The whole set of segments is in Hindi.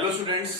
हेलो स्टूडेंट्स,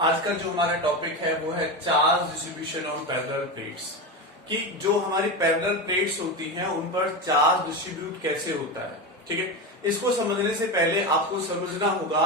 आज का जो हमारा टॉपिक है वो है charge distribution on parallel plates. कि जो हमारी पैरेलल प्लेट्स होती हैं उन पर चार्ज डिस्ट्रीब्यूट कैसे होता है। ठीक है, इसको समझने से पहले आपको समझना होगा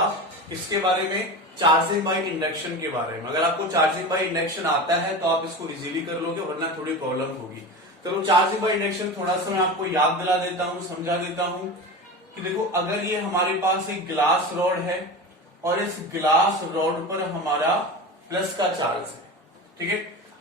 इसके बारे में, चार्जिंग बाय इंडक्शन के बारे में। अगर आपको चार्जिंग बाय इंडक्शन आता है तो आप इसको इजीली कर लोगे, वरना थोड़ी प्रॉब्लम होगी। चलो चार्जिंग बाय इंडक्शन थोड़ा सा मैं आपको याद दिला देता हूँ, समझा देता हूँ कि देखो, अगर ये हमारे पास एक ग्लास रॉड है और इस ग्लास रॉड पर हमारा प्लस का चार्ज है, ठीक है।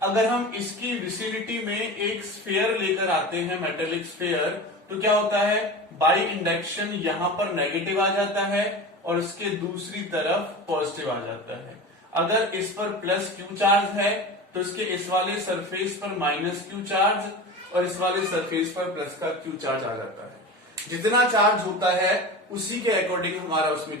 अगर हम इसकी विसिनिटी में एक स्फीयर लेकर आते हैं, मेटेलिक स्फीयर, तो क्या होता है, बाय इंडक्शन यहां पर नेगेटिव आ जाता है और इसके दूसरी तरफ पॉजिटिव आ जाता है। अगर इस पर प्लस क्यू चार्ज है तो इसके इस वाले सरफेस पर माइनस क्यू चार्ज और इस वाले सरफेस पर प्लस का क्यू चार्ज आ जाता है। जितना चार्ज होता है उसी के अकॉर्डिंग हमारा उसमें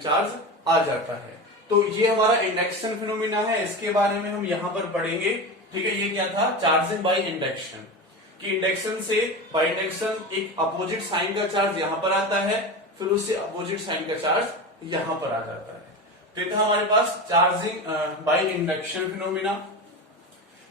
चार्ज आ जाता है। तो ये हमारा इंडक्शन फिनोमिना है, इसके बारे में हम यहां पर पढ़ेंगे। ठीक है, ये क्या था, चार्जिंग बाय इंडक्शन। कि इंडक्शन से बाय इंडक्शन एक अपोजिट साइन का चार्ज यहां पर आता है, फिर उससे अपोजिट साइन का चार्ज यहां पर आ जाता है। तो ये था हमारे पास चार्जिंग बाय इंडक्शन फिनोमिना।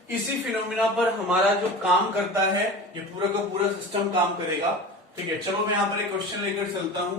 इसी फिनोमिना पर हमारा जो काम करता है, ये पूरा का पूरा सिस्टम काम करेगा। ठीक है, चलो मैं यहां पर एक क्वेश्चन लेकर चलता हूं,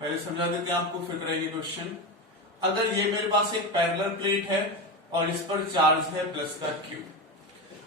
पहले समझा देते हैं आपको, फिर रहेगी क्वेश्चन। अगर ये मेरे पास एक पैरेलल प्लेट है और इस पर चार्ज है प्लस का क्यू।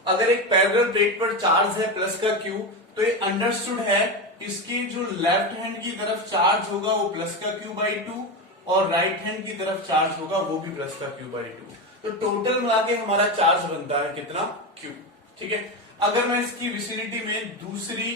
अगर एक पैरेलल प्लेट पर चार्ज है प्लस का क्यू, तो ये अंडरस्टूड है इसकी जो लेफ्ट हैंड की तरफ चार्ज होगा वो प्लस का क्यू बाई टू और राइट हैंड की तरफ चार्ज होगा वो भी प्लस का क्यू बाई टू। तो टोटल मिला के हमारा चार्ज बनता है कितना, क्यू। ठीक है, अगर मैं इसकी विसिनिटी में दूसरी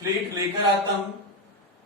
प्लेट लेकर आता हूं,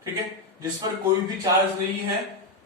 ठीक है, जिस पर कोई भी चार्ज नहीं है,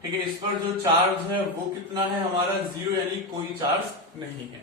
ठीक है, इस पर जो चार्ज है वो कितना है हमारा, जीरो, यानी कोई चार्ज नहीं है।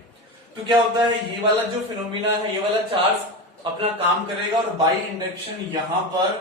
तो क्या होता है, ये वाला जो फिनोमिना है, ये वाला चार्ज अपना काम करेगा और बाय इंडक्शन यहां पर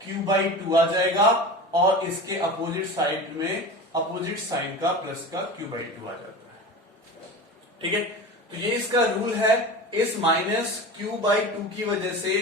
क्यू बाई टू आ जाएगा और इसके अपोजिट साइड में अपोजिट साइन का प्लस का क्यू बाई टू आ जाता है। ठीक है, तो ये इसका रूल है। इस माइनस क्यू बाई टू की वजह से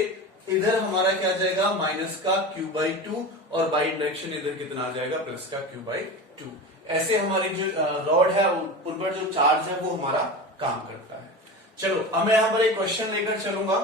इधर हमारा क्या आ जाएगा, माइनस का क्यू बाई टू, और बाई इंडक्शन इधर कितना आ जाएगा, प्लस का क्यू बाई टू। ऐसे हमारी जो रॉड है उन पर जो चार्ज है वो हमारा काम करता है। चलो अब मैं यहां पर एक क्वेश्चन लेकर चलूंगा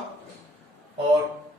और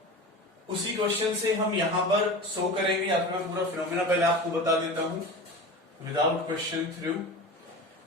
उसी क्वेश्चन से हम यहां पर शो करेंगे, या फिर मैं पूरा फिनोमिना पहले आपको बता देता हूं विदाउट क्वेश्चन थ्रू।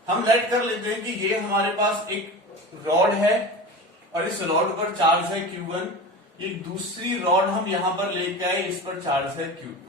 हम लेट कर लेते हैं कि ये हमारे पास एक रॉड है और इस रॉड पर चार्ज है Q1। ये दूसरी रॉड हम यहां पर लेके आए, इस पर चार्ज है Q2।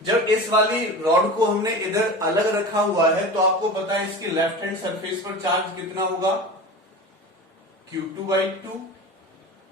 जब इस वाली रॉड को हमने इधर अलग रखा हुआ है तो आपको पता है इसके लेफ्ट हैंड सरफेस पर चार्ज कितना होगा, Q2 बाई टू,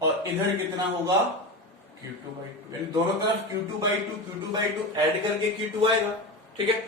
और इधर कितना होगा, Q2 बाई टू। यानी दोनों तरफ Q2 बाई टू एड करके Q2 आएगा। ठीक है,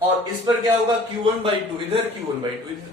और इस पर क्या होगा, Q1 बाई टू, इधर Q1 बाई टू इधर।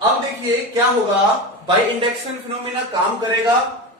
अब देखिए क्या होगा, बाय इंडक्शन फिनोमिना काम करेगा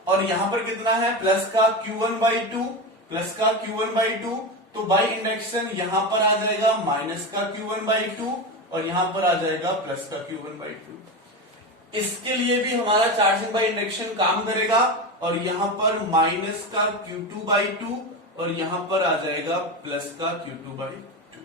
और यहां पर कितना है, प्लस का Q1 बाई टू, प्लस का Q1 बाई टू। तो बाय इंडक्शन यहां पर आ जाएगा माइनस का Q1 बाई टू और यहां पर आ जाएगा प्लस का Q1 बाई टू। इसके लिए भी हमारा चार्जिंग बाय इंडक्शन काम करेगा और यहां पर माइनस का Q2 बाई टू और यहां पर आ जाएगा प्लस का Q2 बाई टू।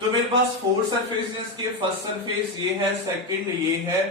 तो मेरे पास फोर सरफेसेस के, फर्स्ट सरफेस ये है, सेकंड ये है,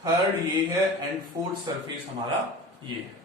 थर्ड ये है एंड फोर्थ सरफेस हमारा ये है।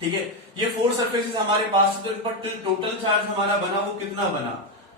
ठीक है, ये फोर सरफेसेस हमारे पास, तो इन पर टोटल चार्ज हमारा बना वो कितना बना।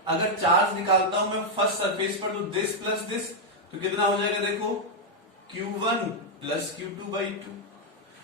अगर चार्ज निकालता हूं मैं फर्स्ट सरफेस पर, तो दिस प्लस दिस, तो कितना हो जाएगा, देखो Q1 plus Q2 by two.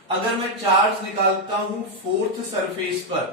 अगर मैं चार्ज निकालता हूं फोर्थ सरफेस पर,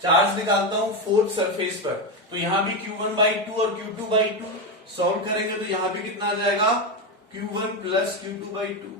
चार्ज निकालता हूं फोर्थ सरफेस पर, तो यहां भी Q1 बाई टू और Q2 बाई टू सॉल्व करेंगे तो यहां भी कितना आ जाएगा, Q1 plus Q2 by two.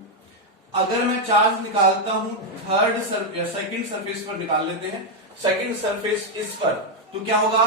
अगर मैं चार्ज निकालता हूं थर्ड सरफेस, सेकंड सरफेस पर निकाल लेते हैं, सेकंड सरफेस इस पर, तो क्या होगा,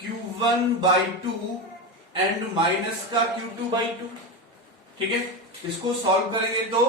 Q1 by two and minus का Q2 बाई टू। ठीक है, इसको सॉल्व करेंगे तो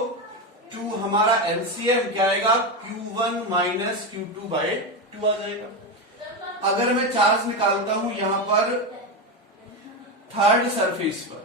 2 हमारा एलसीएम क्या आएगा, Q1 minus Q2 by two आ जाएगा। अगर मैं चार्ज निकालता हूं यहां पर थर्ड सरफेस पर,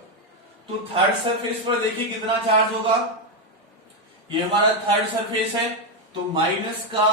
तो थर्ड सरफेस पर देखिए कितना चार्ज होगा, ये हमारा थर्ड सरफेस है, तो माइनस का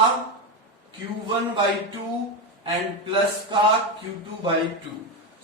Q1 by two and plus का Q2 बाई टू।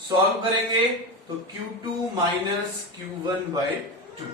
सॉल्व करेंगे तो Q2 माइनस Q1 बाई 2।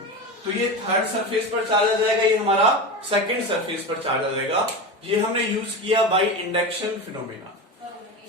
तो ये थर्ड सरफेस पर चार्ज आ जाएगा, ये हमारा सेकंड सरफेस पर चार्ज आ जाएगा। ये हमने यूज किया बाय इंडक्शन फिनोमेना।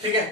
ठीक है,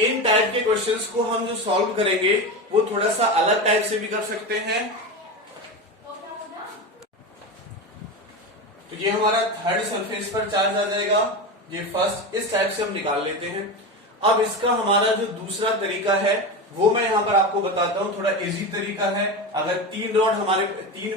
इन टाइप के क्वेश्चंस को हम जो सॉल्व करेंगे वो थोड़ा सा अलग टाइप से भी कर सकते हैं। तो ये हमारा थर्ड सरफेस पर चार्ज आ जाएगा, ये फर्स्ट, इस टाइप से हम निकाल लेते हैं। अब इसका हमारा जो दूसरा तरीका है वो मैं यहां पर आपको बताता हूं, थोड़ा इजी तरीका है। अगर तीन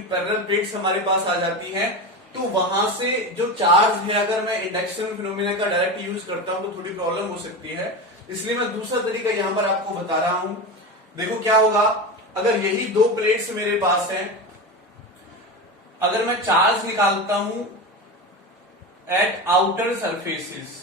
पैरेलल प्लेट्स हमारे पास आ जाती हैं तो वहां से जो चार्ज है अगर मैं इंडक्शन फिनोमेना का डायरेक्ट यूज करता हूं तो थोड़ी प्रॉब्लम हो सकती है, इसलिए मैं दूसरा तरीका यहां पर आपको बता रहा हूं। देखो क्या होगा, अगर यही दो प्लेट्स मेरे पास हैं, अगर मैं चार्ज निकालता हूं eight outer surfaces,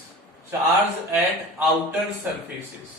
charge at outer surfaces,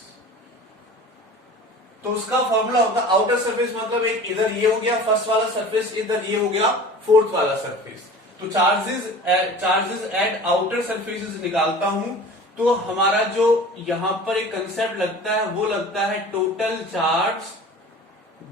तो उसका फॉर्मूला होता है आउटर सरफेस मतलब एक इधर ये हो गया फर्स्ट वाला सरफेस, इधर ये हो गया फोर्थ वाला सरफेस। तो चार्जेस एट आउटर सरफेसेस निकालता हूं तो हमारा जो यहां पर एक कंसेप्ट लगता है वो लगता है टोटल चार्ज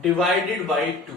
डिवाइडेड बाई 2।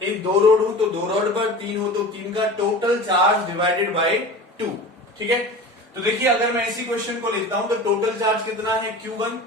इन दो रोड हो तो दो रोड पर, तीन हो तो तीन का टोटल चार्ज डिवाइडेड बाई 2। ठीक है, तो देखिए अगर मैं इसी क्वेश्चन को लेता हूं तो टोटल चार्ज कितना है Q1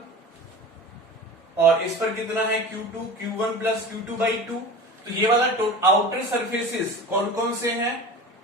और इस पर कितना है Q2, Q1 plus Q2 by 2। तो ये वाला आउटर सरफेसेस कौन कौन से हैं,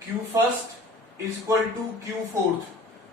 Q first equal to Q fourth,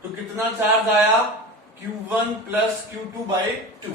तो कितना चार्ज आया Q1 प्लस Q2 बाई 2।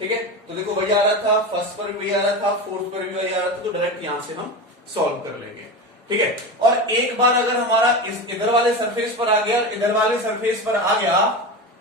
ठीक है, तो देखो वही आ रहा था, फर्स्ट पर भी आ रहा था, फोर्थ पर भी वही आ रहा था, तो डायरेक्ट यहां से हम सॉल्व कर लेंगे। ठीक है, और एक बार अगर हमारा इस इधर वाले सरफेस पर आ गया और इधर वाले सरफेस पर आ गया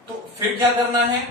तो फिर क्या करना है,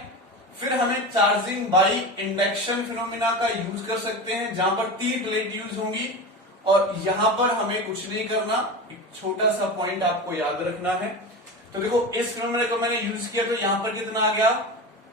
फिर हमें चार्जिंग बाई इंडक्शन फिनोमिना का यूज कर सकते हैं, जहां पर तीन प्लेट यूज होंगी और यहां पर हमें कुछ नहीं करना, एक छोटा सा पॉइंट आपको याद रखना है। तो देखो इस फिनोमिना को मैंने यूज किया तो यहां पर कितना आ गया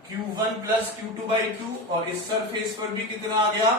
Q1 प्लस Q2 बाई 2 और इस सरफेस पर भी कितना आ गया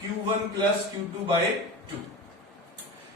Q1 प्लस Q2 बाई 2।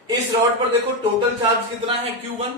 इस रॉड पर देखो टोटल चार्ज कितना है Q1,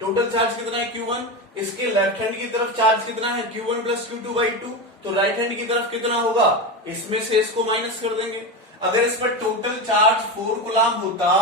टोटल चार्ज कितना है Q1, इसके लेफ्ट हैंड की तरफ चार्ज कितना है Q1 प्लस Q2 बाई 2, तो राइट हैंड की तरफ कितना होगा, इसमें से इसको माइनस कर देंगे। अगर इस पर टोटल चार्ज 4 कूलम होता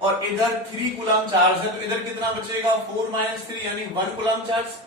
और इधर 3 कूलम चार्ज है तो इधर कितना बचेगा 4 माइनस 3 यानी 1 कूलम चार्ज।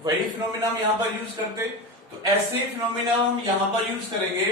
वही फिनोमिना हम यहां पर यूज करते, तो ऐसे फिनोमिना हम यहां पर यूज करेंगे।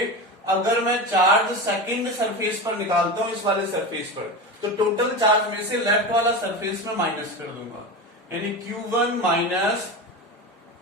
अगर मैं चार्ज सेकंड सरफेस पर निकालता हूं इस वाले सरफेस पर, तो टोटल चार्ज में से लेफ्ट वाला सरफेस में माइनस कर दूंगा, यानी Q1 minus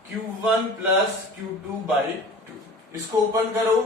Q1 plus Q2 by 2। इसको ओपन करो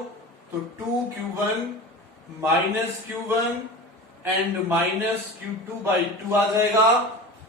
तो 2Q1 minus Q1 and minus Q2 by 2 आ जाएगा।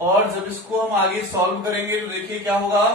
और जब इसको हम आगे सॉल्व करेंगे तो देखिए क्या होगा,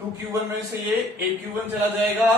2Q1 में से ये एक Q1 चला जाएगा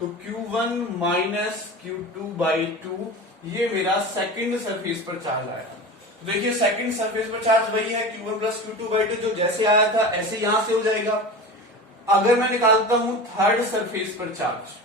तो Q1 माइनस Q2 बाई 2, ये मेरा सेकंड सरफेस पर चार्ज आया। तो देखिए सेकंड सरफेस पर चार्ज वही है Q1 प्लस Q2 बाई 2, जो जैसे आया था ऐसे यहां से हो जाएगा। अगर मैं निकालता हूं थर्ड सरफेस पर चार्ज,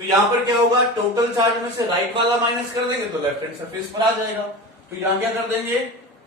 तो यहां पर क्या होगा, टोटल चार्ज में से राइट वाला माइनस कर देंगे तो लेफ्ट हैंड सरफेस पर आ जाएगा। तो यहां क्या कर देंगे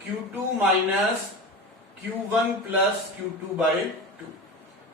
Q2 minus Q1 plus Q2 by 2।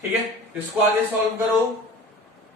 ठीक है, इसको आगे सॉल्व करो,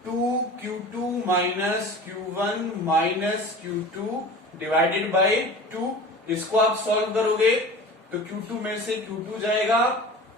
2Q2 minus Q1 minus Q2 divided by 2। इसको आप सॉल्व करोगे तो Q2 में से Q2 जाएगा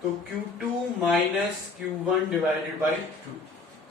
तो Q2 minus Q1 divided by 2,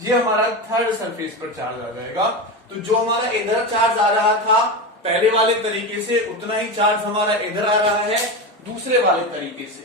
ये हमारा थर्ड सरफेस पर चार्ज आ जाएगा। तो जो हमारा इधर चार्ज आ रहा था पहले वाले तरीके से, उतना ही चार्ज हमारा इधर आ रहा है दूसरे वाले तरीके से।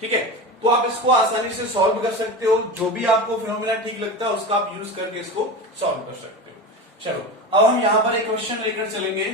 ठीक है, तो आप इसको आसानी से सॉल्व कर सकते हो, जो भी आपको फिनोमिना ठीक लगता है उसका आप यूज करके इसको सॉल्व कर सकते हो। चलो अब हम यहां पर एक क्वेश्चन लेकर चलेंगे,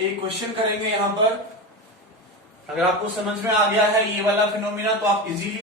एक क्वेश्चन करेंगे यहां पर। अगर आपको समझ में आ गया है ये वाला फिनोमिना तो आप इजीली,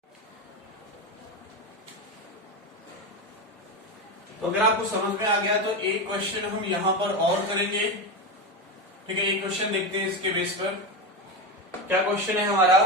तो अगर आपको समझ में आ गया तो एक क्वेश्चन हम यहां पर और करेंगे। ठीक है, एक क्वेश्चन देखते हैं इसके बेस पर। क्या क्वेश्चन है हमारा,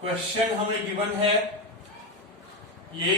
क्वेश्चन हमें गिवन है, ये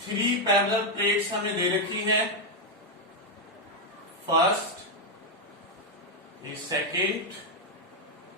3 पैरेलल प्लेट्स हमें दे रखी हैं, फर्स्ट, ये सेकेंड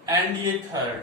एंड ये थर्ड।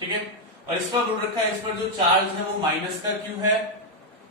ठीक है, और इस पर बोल रखा है, इस पर जो चार्ज है वो माइनस का Q है,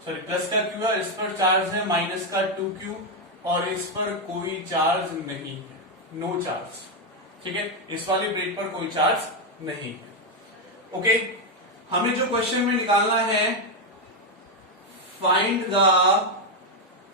सॉरी प्लस का Q है, इस पर चार्ज है माइनस का 2Q। और इस पर कोई चार्ज नहीं है, नो चार्ज। ठीक है, इस वाली प्लेट पर कोई चार्ज नहीं है। ओके, हमें जो क्वेश्चन में निकालना है, find the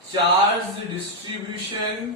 charge distribution,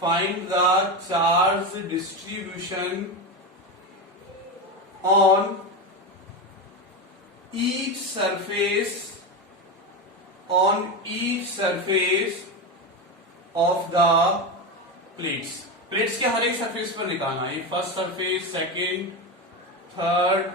find the charge distribution on each surface, on each surface of the plates। Plates के हर एक सरफेस पर निकालना है, first surface, second, third,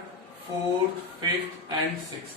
fourth, fifth and six.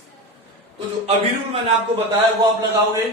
तो जो अभी रूल मैंने आपको बताया वो आप लगाओगे।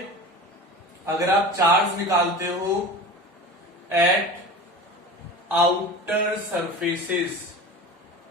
अगर आप चार्ज निकालते हो eight outer surfaces,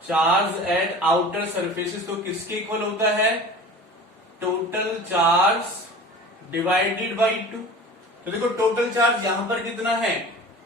charge at outer surfaces, तो किसके इक्वल होता है? Total charge divided by 2। तो देखो टोटल चार्ज यहां पर कितना है,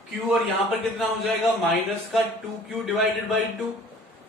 Q, और यहां पर कितना हो जाएगा, माइनस का 2Q डिवाइडेड बाई 2।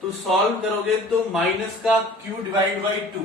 तो सॉल्व करोगे तो माइनस का Q डिवाइड बाई 2,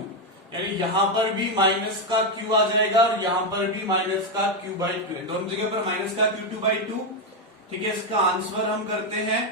यानी यहां पर भी माइनस का Q आ जाएगा और यहां पर भी माइनस का Q बाई 2 है, दोनों जगह पर माइनस का Q2 बाई 2। ठीक है, इसका आंसर हम करते हैं।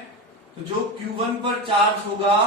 तो जो Q1 पर चार्ज होगा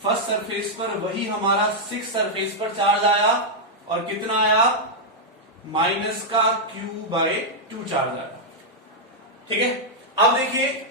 फर्स्ट सरफेस पर, वही हमारा 6 सरफेस पर चार्ज आया, और कितना आया, माइनस का Q बाय 2 चार्ज आया। ठीक है, अब देखिए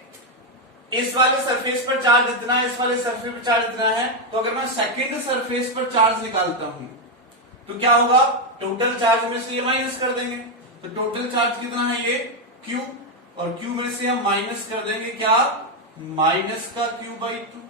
इस वाले सरफेस पर चार्ज इतना है, इस वाले सरफेस पर चार्ज इतना है, तो अगर मैं सेकंड सरफेस पर चार्ज निकालता हूं तो क्या होगा, टोटल चार्ज में से ये माइनस कर देंगे, तो टोटल चार्ज कितना है ये Q, और Q में से हम माइनस कर देंगे क्या, माइनस का Q बाई 2।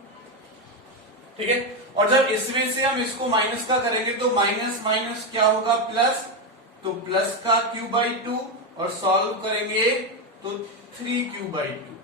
ठीक है, और जब इसमें से हम इसको माइनस का करेंगे तो माइनस माइनस क्या होगा, प्लस, तो प्लस का Q बाई 2, और सॉल्व करेंगे तो 3Q बाई 2,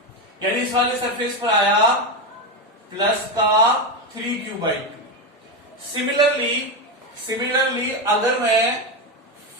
यानी इस वाले सरफेस पर आया प्लस का 3Q बाई 2। सिमिलरली अगर मैं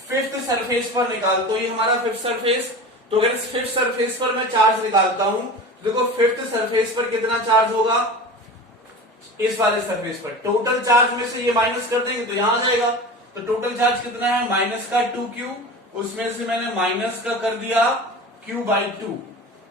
फिफ्थ सरफेस पर निकालता हूं, ये हमारा फिफ्थ सरफेस, तो अगर इस फिफ्थ सरफेस पर मैं चार्ज निकालता हूं, देखो फिफ्थ सरफेस पर कितना चार्ज होगा, इस वाले सरफेस पर टोटल चार्ज में से ये माइनस कर देंगे तो यहां आ जाएगा, तो टोटल चार्ज कितना है, माइनस का 2Q, उसमें से मैंने माइनस का कर दिया Q बाई 2।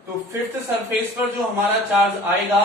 तो फिफ्थ सरफेस पर जो हमारा चार्ज आएगा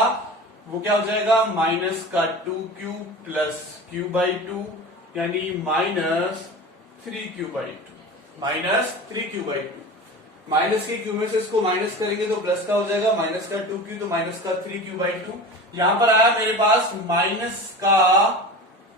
वो क्या हो जाएगा, माइनस का 2Q प्लस Q बाई 2, यानी minus 3Q by 2, minus 3Q by 2। Minus के Q में से इसको माइनस करेंगे तो प्लस का हो जाएगा, माइनस का 2Q तो माइनस का 3Q बाई 2। यहां पर आया मेरे पास माइनस का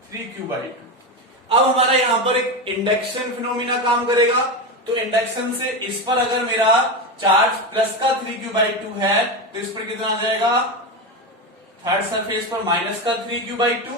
3Q बाई 2। अब हमारा यहां पर एक इंडक्शन फिनोमिना काम करेगा, तो इंडक्शन से इस पर अगर मेरा चार्ज प्लस का 3Q बाई 2 है, तो इस पर कितना आ जाएगा, थर्ड सरफेस पर माइनस का 3Q बाई 2,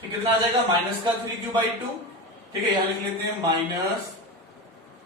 ठीक, कितना आ जाएगा, माइनस का 3Q बाई 2। ठीक है, यहां लिख लेते हैं माइनस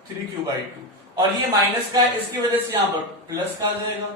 3Q बाई 2, और ये माइनस का है, इसकी वजह से यहां पर प्लस का आ जाएगा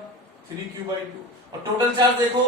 3Q बाई 2। और टोटल चार्ज देखो,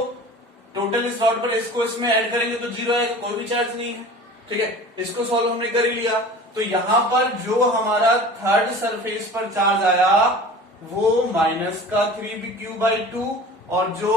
टोटल इस रॉड पर इसको इसमें ऐड करेंगे तो 0 आएगा, कोई भी चार्ज नहीं है। ठीक है, इसको सॉल्व हमने कर ही लिया, तो यहां पर जो हमारा थर्ड सरफेस पर चार्ज आया वो माइनस का 3Q बाई 2, और जो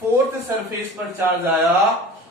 फोर्थ सरफेस पर चार्ज आया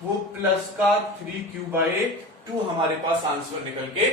वो प्लस का 3Q बाई 2 हमारे पास आंसर निकल के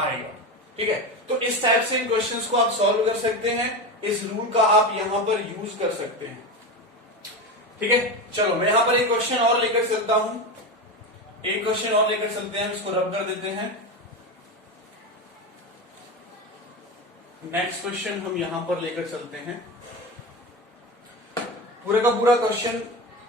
आएगा। ठीक है, तो इस टाइप से इन क्वेश्चंस को आप सॉल्व कर सकते हैं, इस रूल का आप यहां पर यूज कर सकते हैं। ठीक है, चलो मैं यहां पर एक क्वेश्चन और लेकर चलता हूं, एक क्वेश्चन और लेकर चलते हैं, इसको रब कर देते हैं। नेक्स्ट क्वेश्चन हम यहां पर लेकर चलते हैं, पूरे का पूरा क्वेश्चन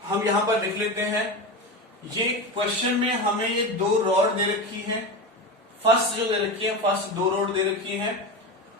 हम यहां पर लिख लेते हैं। ये क्वेश्चन में हमें ये 2 रॉड दे रखी हैं, फर्स्ट जो दे रखी है, फर्स्ट 2 रॉड दे रखी हैं,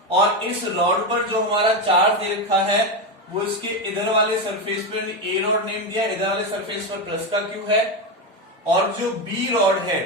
और इस रॉड पर जो हमारा चार्ज दे रखा है वो इसके इधर वाले सरफेस पर ए रॉड नेम दिया, इधर वाले सरफेस पर प्लस का Q है, और जो बी रॉड है,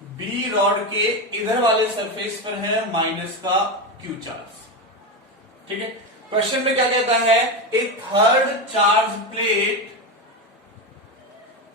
बी रॉड के इधर वाले सरफेस पर है माइनस का Q चार्ज। ठीक है, क्वेश्चन में क्या कहता है, a third charge plate,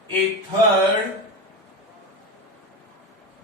a third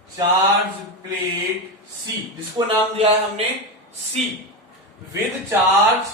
charge plate C, जिसको नाम दिया है हमने C, with charge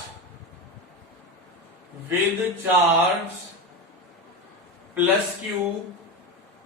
plus Q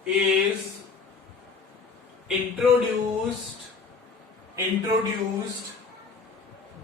is introduced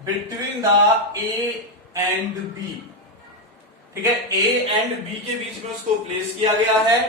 between the A and B. ठीक है, ए एंड बी के बीच में उसको प्लेस किया गया है।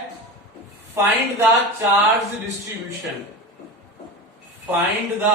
Find the charge distribution, find the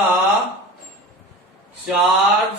charge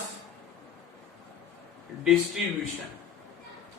distribution.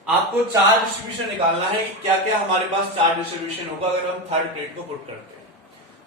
आपको चार्ज डिस्ट्रीब्यूशन निकालना है कि क्या क्या हमारे पास चार्ज डिस्ट्रीब्यूशन होगा अगर हम थर्ड प्लेट को पुट करते हैं।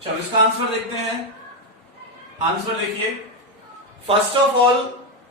चलो इसका आंसर देखते हैं। आंसर देखिए, फर्स्ट ऑफ ऑल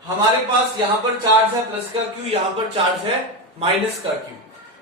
हमारे पास यहां पर चार्ज है प्लस का क्यू, यहां पर चार्ज है माइनस का क्यू,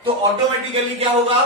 तो ऑटोमेटिकली क्या होगा,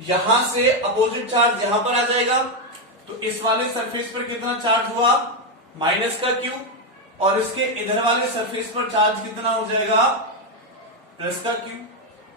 यहां से अपोजिट चार्ज यहां पर आ जाएगा। तो इस वाले सरफेस पर कितना चार्ज हुआ, माइनस का क्यू, और इसके इधर वाले सरफेस पर चार्ज कितना हो जाएगा, प्लस का क्यू।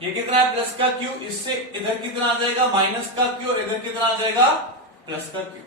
ये कितना है, प्लस का क्यू, इससे इधर कितना आ जाएगा, माइनस का क्यू, और इधर कितना आ जाएगा, प्लस का क्यू।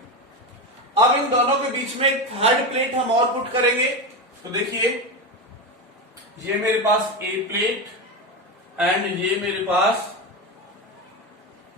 अब इन दोनों के बीच में एक थर्ड प्लेट हम और पुट करेंगे। तो देखिए, ये मेरे पास ए प्लेट एंड ये मेरे पास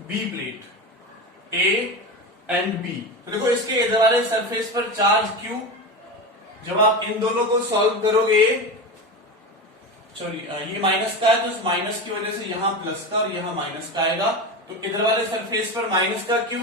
B plate, A and B. तो देखो इसके इधर वाले सरफेस पर चार्ज क्यू, जब आप इन दोनों को सॉल्व करोगे, सॉरी ये माइनस का है तो इस माइनस की वजह से यहां प्लस का और यहां माइनस का आएगा। तो इधर वाले सरफेस पर माइनस का क्यू,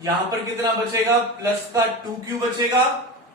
यहां पर कितना बचेगा, प्लस का 2q बचेगा,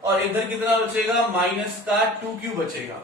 और इधर कितना बचेगा, माइनस का 2q बचेगा,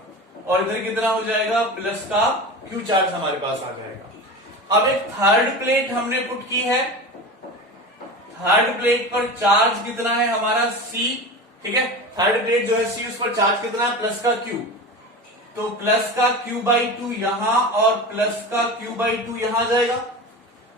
और इधर कितना हो जाएगा, प्लस का q चार्ज हमारे पास आ जाएगा। अब एक थर्ड प्लेट हमने पुट की है, थर्ड प्लेट पर चार्ज कितना है हमारा c। ठीक है, थर्ड प्लेट जो है c, उस पर चार्ज कितना है, प्लस का q। तो प्लस का q/2 यहां और प्लस का q/2 यहां आ जाएगा,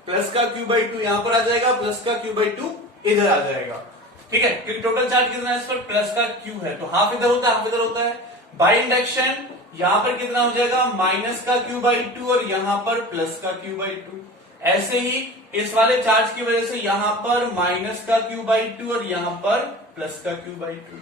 प्लस का q/2 यहां पर आ जाएगा, प्लस का q/2 इधर आ जाएगा। ठीक है, क्योंकि टोटल चार्ज कितना है इस पर, प्लस का q है, तो हाफ इधर होता है हाफ इधर होता है। बाय इंडक्शन यहां पर कितना हो जाएगा, माइनस का q/2 और यहां पर प्लस का q/2। ऐसे ही इस वाले चार्ज की वजह से यहां पर माइनस का q/2 और यहां पर प्लस का q/2।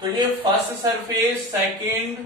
तो ये first surface, second,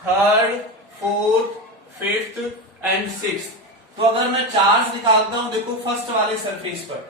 third, fourth, fifth and sixth. तो अगर मैं चार्ज निकालता हूं, देखो फर्स्ट वाले सरफेस पर,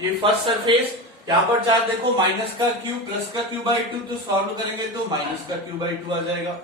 ये फर्स्ट सरफेस, यहां पर चार्ज देखो माइनस का q, प्लस का q/2, तो सॉल्व करेंगे तो माइनस का q/2 आ जाएगा।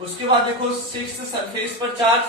उसके बाद देखो सिक्स्थ सरफेस पर चार्ज,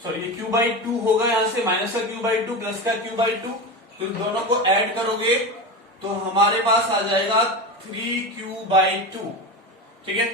सॉरी ये q/2 होगा, यहां से माइनस का q/2 प्लस का q/2, तो दोनों को ऐड करोगे तो हमारे पास आ जाएगा 3q/2। ठीक है,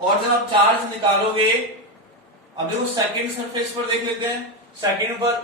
और जब आप चार्ज निकालोगे, अब देखो सेकंड सरफेस पर देख लेते हैं, सेकंड पर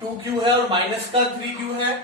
2q है और माइनस का 3q है,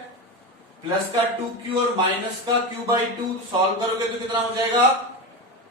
प्लस का 2q और माइनस का q/2, सॉल्व करोगे तो कितना हो जाएगा,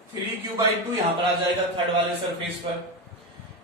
3q/2 यहां पर आ जाएगा थर्ड वाले सरफेस पर।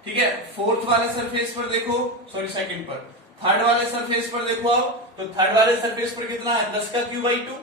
ठीक है, फोर्थ वाले सरफेस पर देखो, सॉरी सेकंड पर, थर्ड वाले सरफेस पर देखो आप, तो थर्ड वाले सरफेस पर कितना है, प्लस का q/2।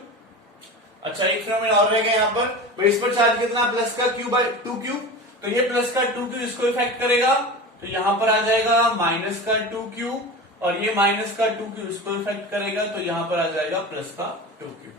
अच्छा एक फिनोमेना और रह गया यहाँ पर, तो इस पर चार्ज कितना, प्लस का q/2q, तो ये प्लस का 2q इसको इफेक्ट करेगा, तो यहां पर आ जाएगा माइनस का 2q, और ये माइनस का 2q इसको इफेक्ट करेगा, तो यहां पर आ जाएगा प्लस का 2q।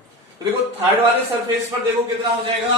तो देखो थर्ड वाले सरफेस पर देखो कितना हो जाएगा,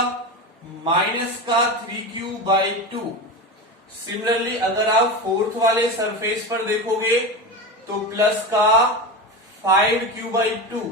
माइनस का 3q/2। सिमिलरली अगर आप फोर्थ वाले सरफेस पर देखोगे तो प्लस का 5q/2।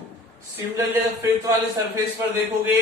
सिमिलरली अगर फिफ्थ वाले सरफेस पर देखोगे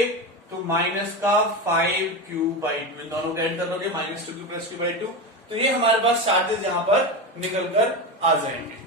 तो माइनस का 5q/2। इन दोनों को ऐड कर दोगे, -2q + q/2, तो ये हमारे पास चार्जेस यहां पर निकल कर आ जाएंगे।